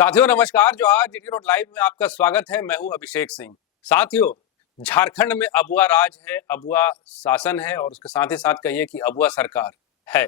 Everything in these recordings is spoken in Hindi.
साथियों नमस्कार। जो आज जीटी रोड लाइव में आपका स्वागत है। मैं हूं अभिषेक सिंह। साथियों, झारखंड में अबुआ राज है, अबुआ शासन है और उसके साथ ही साथ कहिए कि अबुआ सरकार है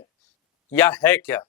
या है क्या।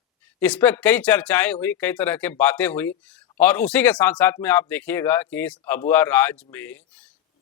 इस पे कई चर्चाएं हुई, कई तरह के बातें हुई और उसी के साथ साथ में आप देखिएगा कि इस अबुआ राज में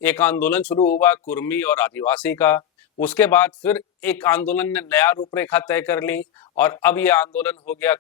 एक आंदोलन शुरू हुआ कुर्मी और आदिवासी का। उसके बाद फिर एक आंदोलन ने नया रूपरेखा तय कर ली और अब यह आंदोलन हो गया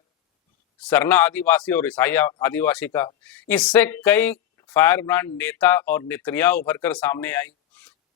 सरना आदिवासी और ईसाई आदिवासी का। इससे कई फायर ब्रांड नेता और नेत्रियां उभर कर सामने आई।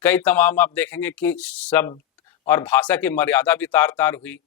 कई तमाम आप देखेंगे कि शब्द और भाषा की मर्यादा भी तार तार हुई।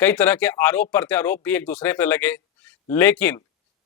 कई तरह के आरोप प्रत्यारोप भी एक दूसरे पे लगे। लेकिन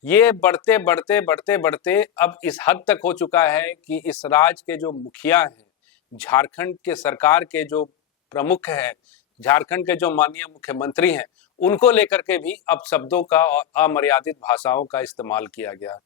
ये बढ़ते बढ़ते बढ़ते बढ़ते अब इस हद तक हो चुका है कि इस राज्य के जो मुखिया हैं, झारखंड के सरकार के जो प्रमुख हैं, झारखंड के जो माननीय मुख्यमंत्री हैं, उनको लेकर के भी अब शब्दों का और अमर्यादित भाषाओं का इस्तेमाल किया गया।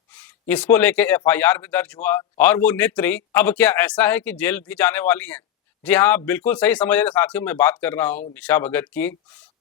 इसको लेके एफआईआर भी दर्ज हुआ और वो नेत्री अब क्या ऐसा है कि जेल भी जाने वाली हैं। जी हाँ, आप बिल्कुल सही समझ रहे साथियों। मैं बात कर रहा हूँ निशा भगत की।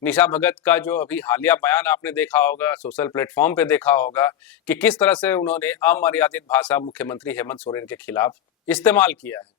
निशा भगत का जो अभी हालिया बयान आपने देखा होगा, सोशल प्लेटफॉर्म पे देखा होगा कि किस तरह से उन्होंने अमर्यादित भाषा मुख्यमंत्री हेमंत सोरेन के खिलाफ इस्तेमाल किया है।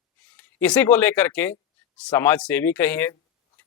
इसी को लेकर के समाज सेवी कहिए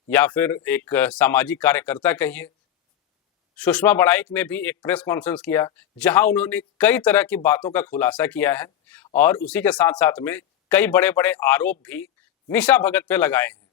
या फिर एक सामाजिक कार्यकर्ता कहिए, सुषमा बड़ाइक ने भी एक प्रेस कॉन्फ्रेंस किया जहां उन्होंने कई तरह की बातों का खुलासा किया है और उसी के साथ साथ में कई बड़े बड़े आरोप भी निशा भगत पे लगाए हैं।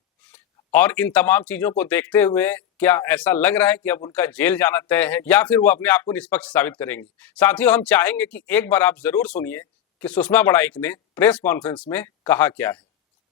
और इन तमाम चीजों को देखते हुए क्या ऐसा लग रहा है कि अब उनका जेल जाना तय है या फिर वो अपने आप को निष्पक्ष साबित करेंगी। साथियों, हम चाहेंगे कि एक बार आप जरूर सुनिए कि सुषमा बड़ाइक ने प्रेस कॉन्फ्रेंस में कहा क्या है।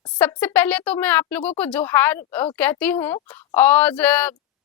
सबसे पहले तो मैं आप लोगों को जोहार कहती हूँ। और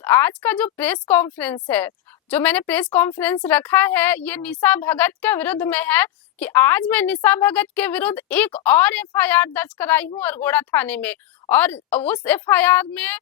आज का जो प्रेस कॉन्फ्रेंस है, जो मैंने प्रेस कॉन्फ्रेंस रखा है, ये निशा भगत के विरुद्ध में है कि आज मैं निशा भगत के विरुद्ध एक और एफआईआर दर्ज कराई हूँ अरगोड़ा थाने में। और उस एफआईआर में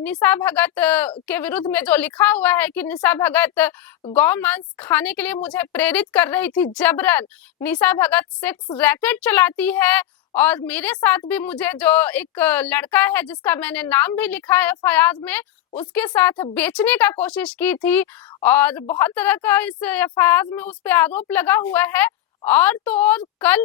निशा भगत के विरुद्ध में जो लिखा हुआ है कि निशा भगत गौ मांस खाने के लिए मुझे प्रेरित कर रही थी जबरन। निशा भगत सेक्स रैकेट चलाती है और मेरे साथ भी मुझे जो एक लड़का है जिसका मैंने नाम भी लिखा है एफआईआर में, उसके साथ बेचने का कोशिश की थी। और बहुत तरह का इस एफआईआर में उस पे आरोप लगा हुआ है। और तो और कल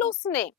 उसने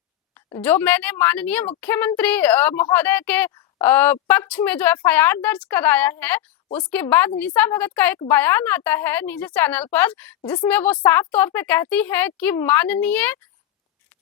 जो मैंने माननीय मुख्यमंत्री महोदय के पक्ष में जो एफआईआर दर्ज कराया है, उसके बाद निशा भगत का एक बयान आता है निजी चैनल पर, जिसमें वो साफ तौर पे कहती है कि माननीय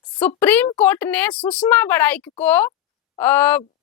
सुप्रीम कोर्ट ने सुषमा बड़ाइक को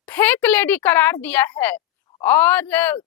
फेक लेडी करार दिया है और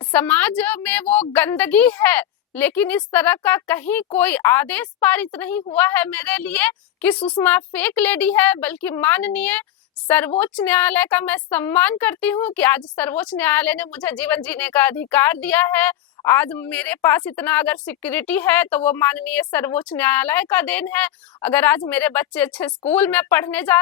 समाज में वो गंदगी है। लेकिन इस तरह का कहीं कोई आदेश पारित नहीं हुआ है मेरे लिए कि सुषमा फेक लेडी है, बल्कि माननीय सर्वोच्च न्यायालय का मैं सम्मान करती हूँ कि आज सर्वोच्च न्यायालय ने मुझे जीवन जीने का अधिकार दिया है। आज मेरे पास इतना अगर सिक्योरिटी है तो वो माननीय सर्वोच्च न्यायालय का देन है। अगर आज मेरे बच्चे अच्छे स्कूल में पढ़ने जा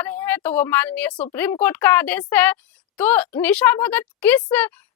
रहे हैं तो वो माननीय सुप्रीम कोर्ट का आदेश है। तो निशा भगत किस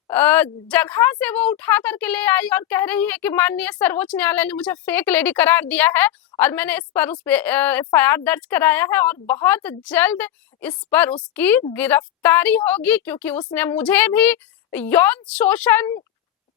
जगह से वो उठा करके ले आई और कह रही है कि माननीय सर्वोच्च न्यायालय ने मुझे फेक लेडी करार दिया है। और मैंने इस पर उस पे एफआईआर दर्ज कराया है और बहुत जल्द इस पर उसकी गिरफ्तारी होगी, क्योंकि उसने मुझे भी यौन शोषण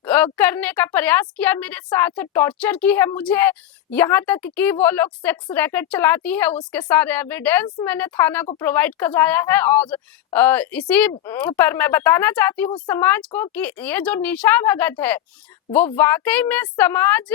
करने का प्रयास किया, मेरे साथ टॉर्चर की है मुझे, यहाँ तक कि वो लोग सेक्स रैकेट चलाती है, उसके सारे एविडेंस मैंने थाना को प्रोवाइड कराया है। और इसी पर मैं बताना चाहती हूँ समाज को कि ये जो निशा भगत है वो वाकई में समाज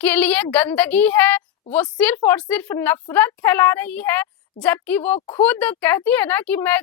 के लिए गंदगी है। वो सिर्फ और सिर्फ नफरत फैला रही है, जबकि वो खुद कहती है ना कि मैं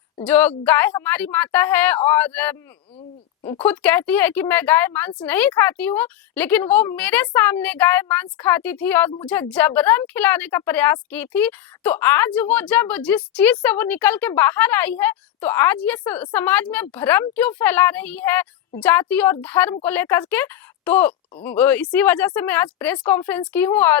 जो गाय हमारी माता है, और खुद कहती है कि मैं गाय मांस नहीं खाती हूँ, लेकिन वो मेरे सामने गाय मांस खाती थी और मुझे जबरन खिलाने का प्रयास की थी। तो आज वो जब जिस चीज से वो निकल के बाहर आई है, तो आज ये समाज में भ्रम क्यों फैला रही है जाति और धर्म को लेकर के। तो इसी वजह से मैं आज प्रेस कॉन्फ्रेंस की हूँ और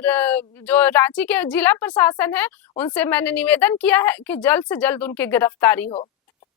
जो रांची के जिला प्रशासन है उनसे मैंने निवेदन किया है कि जल्द से जल्द उनकी गिरफ्तारी हो।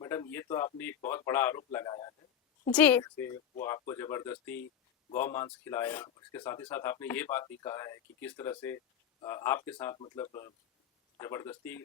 मैडम, ये तो आपने एक बहुत बड़ा आरोप लगाया है जी। जैसे वो आपको जबरदस्ती गौ मांस खिलाया और इसके साथ ही साथ आपने ये बात भी कहा है कि किस तरह से आपके साथ मतलब जबरदस्ती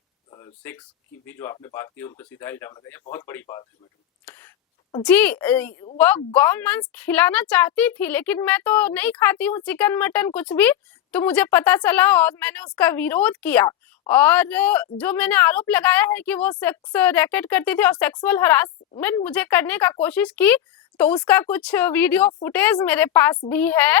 सेक्स की भी जो आपने बात की उनको सीधा इल्जाम लगाया। बहुत बड़ी बात है मैडम। जी वो गौ मांस खिलाना चाहती थी, लेकिन मैं तो नहीं खाती हूँ चिकन मटन कुछ भी। तो मुझे पता चला और मैंने उसका विरोध किया। और जो मैंने आरोप लगाया है कि वो सेक्स रैकेट करती थी और सेक्सुअल हरासमेंट मुझे करने का कोशिश की, तो उसका कुछ वीडियो फुटेज मेरे पास भी है।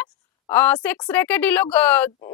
सेक्स रैकेट ये लोग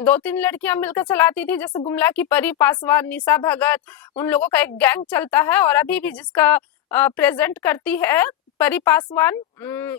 2-3 लड़कियां मिलकर चलाती थी, जैसे गुमला की परी पासवान, निशा भगत, उन लोगों का एक गैंग चलता है। और अभी भी जिसका प्रेजेंट करती है परी पासवान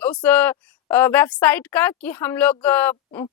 उस वेबसाइट का, कि हम लोग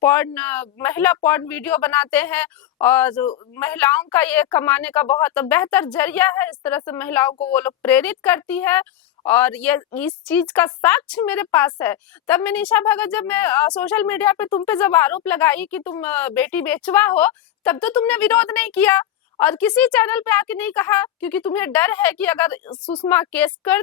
पॉर्न महिला पॉर्न वीडियो बनाते हैं और महिलाओं का ये कमाने का बहुत बेहतर जरिया है। इस तरह से महिलाओं को वो लोग प्रेरित करती है और ये इस चीज का साक्ष्य मेरे पास है। तब मैं निशा भगत, जब मैं सोशल मीडिया पे तुम पे जब आरोप लगाई कि तुम बेटी बेचवा हो, तब तो तुमने विरोध नहीं किया और किसी चैनल पे आके नहीं कहा, क्योंकि तुम्हें डर है कि अगर सुषमा केस कर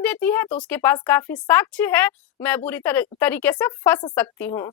देती है तो उसके पास काफी साक्ष्य है, मैं बुरी तरीके से फंस सकती हूँ।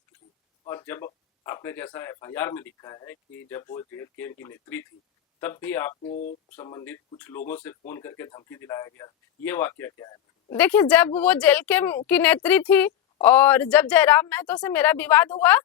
और जब आपने जैसा एफआईआर में लिखा है कि जब वो जेल केम की नेत्री थी, तब भी आपको संबंधित कुछ लोगों से फोन करके धमकी दिलाया गया, ये वाकया क्या है? देखिए, जब वो जेल केम की नेत्री थी और जब जयराम महतो से मेरा विवाद हुआ,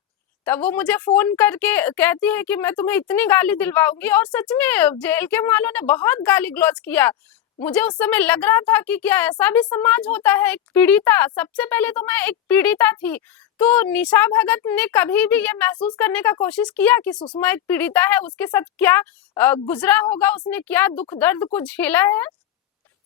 तब वो मुझे फोन करके कहती है कि मैं तुम्हें इतनी गाली दिलवाऊंगी। और सच में जेल के वालों ने बहुत गाली गलौज किया। मुझे उस समय लग रहा था कि क्या ऐसा भी समाज होता है, एक पीड़िता। सबसे पहले तो मैं एक पीड़िता थी। तो निशा भगत ने कभी भी ये महसूस करने का कोशिश किया कि सुषमा एक पीड़िता है, उसके साथ क्या गुजरा होगा, उसने क्या दुख दर्द को झेला है।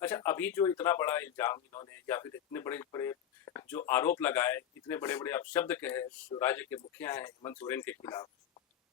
अच्छा, अभी जो इतना बड़ा इल्जाम इन्होंने या फिर इतने बड़े बड़े जो आरोप लगाए, इतने बड़े बड़े अपशब्द कहे जो राज्य के मुखिया हैं हेमंत सोरेन के खिलाफ,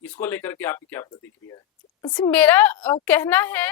इसको लेकर के आपकी क्या प्रतिक्रिया है? मेरा कहना है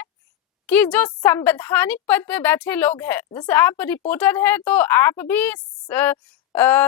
कि जो संवैधानिक पद पे बैठे लोग हैं, जैसे आप रिपोर्टर हैं तो आप भी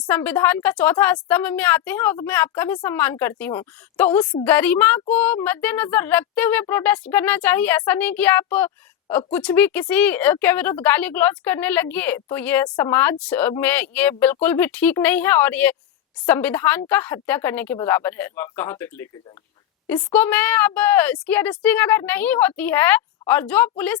संविधान का चौथा स्तंभ में आते हैं और मैं आपका भी सम्मान करती हूँ। तो उस गरिमा को मद्देनजर रखते हुए प्रोटेस्ट करना चाहिए। ऐसा नहीं कि आप कुछ भी किसी के विरुद्ध गाली गलौज करने लगिए। तो ये समाज में ये बिल्कुल भी ठीक नहीं है और ये संविधान का हत्या करने के बराबर है। तो आप कहाँ तक लेके जाएंगे? इसको मैं अब, इसकी अरेस्टिंग अगर नहीं होती है और जो पुलिस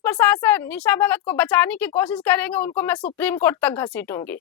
प्रशासन निशा भगत को बचाने की कोशिश करेंगे, उनको मैं सुप्रीम कोर्ट तक घसीटूंगी।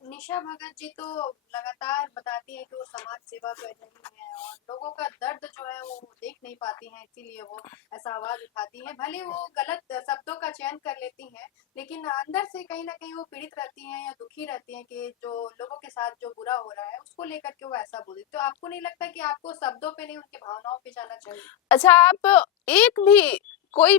निशा भगत जी तो लगातार बताती है कि वो समाज सेवा कर रही है और लोगों का दर्द जो है वो देख नहीं पाती हैं, इसीलिए वो ऐसा आवाज उठाती हैं। भले वो गलत शब्दों का चयन कर लेती हैं, लेकिन अंदर से कहीं ना कहीं वो पीड़ित रहती हैं या दुखी रहती हैं कि जो लोगों के साथ जो बुरा हो रहा है उसको लेकर के वो ऐसा बोली। तो आपको नहीं लगता कि आपको शब्दों पे नहीं उनकी भावनाओं पे जाना चाहिए? अच्छा, आप एक भी कोई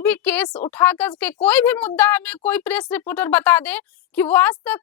भी केस उठा करके कोई भी मुद्दा हमें कोई प्रेस रिपोर्टर बता दे कि वो आज तक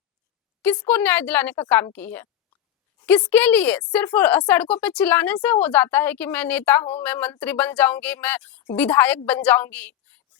किसको न्याय दिलाने का काम की है, किसके लिए? सिर्फ सड़कों पे चिल्लाने से हो जाता है कि मैं नेता हूँ, मैं मंत्री बन जाऊंगी, मैं विधायक बन जाऊंगी?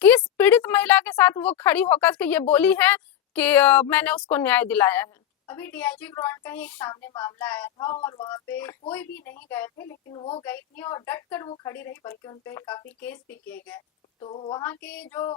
किस पीड़ित महिला के साथ वो खड़ी होकर के ये बोली है कि मैंने उसको न्याय दिलाया है? अभी डीआईजी ग्राउंड का ही एक सामने मामला आया था और वहाँ पे कोई भी नहीं गए थे, लेकिन वो गई थी और डट कर वो खड़ी रही, बल्कि उनपे काफी केस भी किए गए। तो वहाँ के जो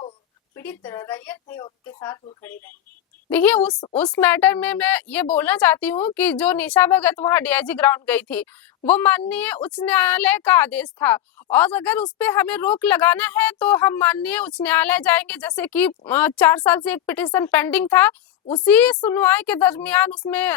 पीड़ित रैयत थे उनके साथ वो खड़ी रही। देखिए, उस मैटर में मैं ये बोलना चाहती हूँ कि जो निशा भगत वहां डीआईजी ग्राउंड गई थी, वो माननीय उच्च न्यायालय का आदेश था और अगर उस पे हमें रोक लगाना है तो हम माननीय उच्च न्यायालय जाएंगे। जैसे कि 4 साल से एक पिटीशन पेंडिंग था, उसी सुनवाई के दरमियान उसमें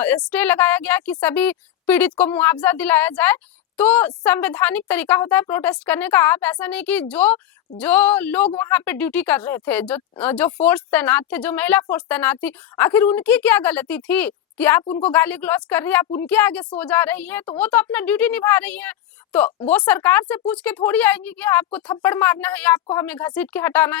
स्टे लगाया गया कि सभी पीड़ित को मुआवजा दिलाया जाए। तो संवैधानिक तरीका होता है प्रोटेस्ट करने का। आप ऐसा नहीं कि जो जो लोग वहां पे ड्यूटी कर रहे थे, जो फोर्स तैनात थे, जो महिला फोर्स तैनात थी, आखिर उनकी क्या गलती थी कि आप उनको गाली गलौज कर रही है, आप उनके आगे सो जा रही हैं? तो वो तो अपना ड्यूटी निभा रही हैं। तो वो सरकार से पूछ के थोड़ी आएंगी कि आपको थप्पड़ मारना है या आपको हमें घसीट के हटाना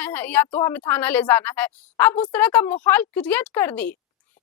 है या तो हमें थाना ले जाना है। आप उस तरह का माहौल क्रिएट कर दी।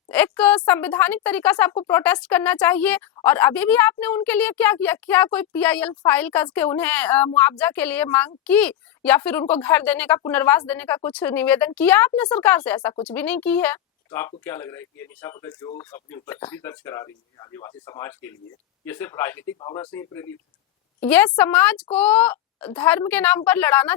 एक संवैधानिक तरीका से आपको प्रोटेस्ट करना चाहिए। और अभी भी आपने उनके लिए क्या किया? क्या कोई पीआईएल फाइल करके उन्हें मुआवजा के लिए मांग की या फिर उनको घर देने का, पुनर्वास देने का कुछ निवेदन किया आपने सरकार से? ऐसा कुछ भी नहीं की है। तो आपको क्या लग रहा है कि ये निशा भगत जो अपनी उपस्थिति दर्ज करा रही है आदिवासी समाज के लिए, ये सिर्फ राजनीतिक भावना से ही प्रेरित है? ये समाज को धर्म के नाम पर लड़ाना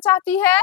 चाहती है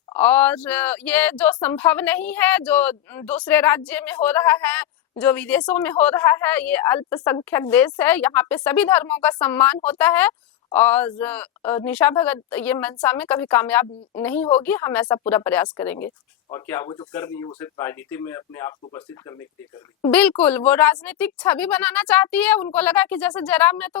और ये जो संभव नहीं है, जो दूसरे राज्य में हो रहा है, जो विदेशों में हो रहा है। ये अल्पसंख्यक देश है, यहाँ पे सभी धर्मों का सम्मान होता है और निशा भगत ये मंशा में कभी कामयाब नहीं होगी। हम ऐसा पूरा प्रयास करेंगे। और क्या वो जो कर रही है उसे राजनीति में अपने आप को उपस्थित करने के लिए कर रही है? बिल्कुल, वो राजनीतिक छवि बनाना चाहती है। उनको लगा कि जैसे जयराम ने तो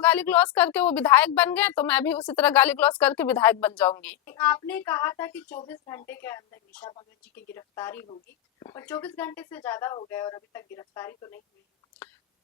गाली गलौज करके वो विधायक बन गए, तो मैं भी उसी तरह गाली गलौज करके विधायक बन जाऊंगी। आपने कहा था कि 24 घंटे के अंदर निशा भगत जी की गिरफ्तारी होगी, और 24 घंटे से ज्यादा हो गए और अभी तक गिरफ्तारी तो नहीं हुई।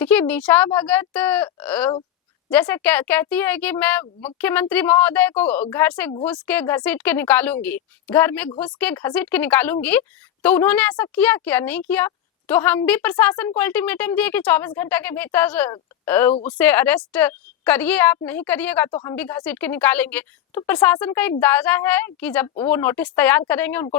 देखिए, निशा भगत जैसे कहती है कि मैं मुख्यमंत्री महोदय को घर से घुस के घसीट के निकालूंगी, घर में घुस के घसीट के निकालूंगी, तो उन्होंने ऐसा किया क्या? नहीं किया। तो हम भी प्रशासन को अल्टीमेटम दिए कि 24 घंटा के भीतर उसे अरेस्ट करिए, आप नहीं करिएगा तो हम भी घसीट के निकालेंगे। तो प्रशासन का एक दायरा है कि जब वो नोटिस तैयार करेंगे, उनको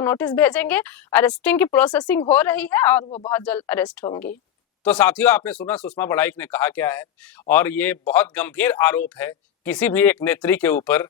नोटिस भेजेंगे, अरेस्टिंग की प्रोसेसिंग हो रही है और वो बहुत जल्द अरेस्ट होंगी। तो साथियों, आपने सुना सुषमा बड़ाइक ने कहा क्या है, और ये बहुत गंभीर आरोप है किसी भी एक नेत्री के ऊपर,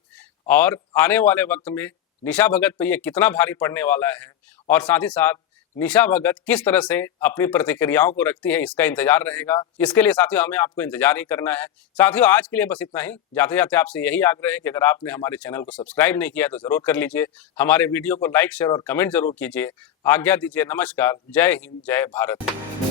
और आने वाले वक्त में निशा भगत पे ये कितना भारी पड़ने वाला है, और साथ ही साथ निशा भगत किस तरह से अपनी प्रतिक्रियाओं को रखती है, इसका इंतजार रहेगा। इसके लिए साथियों हमें आपको इंतजार ही करना है। साथियों, आज के लिए बस इतना ही। जाते जाते आपसे यही आग्रह है कि अगर आपने हमारे चैनल को सब्सक्राइब नहीं किया तो जरूर कर लीजिए, हमारे वीडियो को लाइक शेयर और कमेंट जरूर कीजिए। आज्ञा दीजिए, नमस्कार, जय हिंद, जय भारत।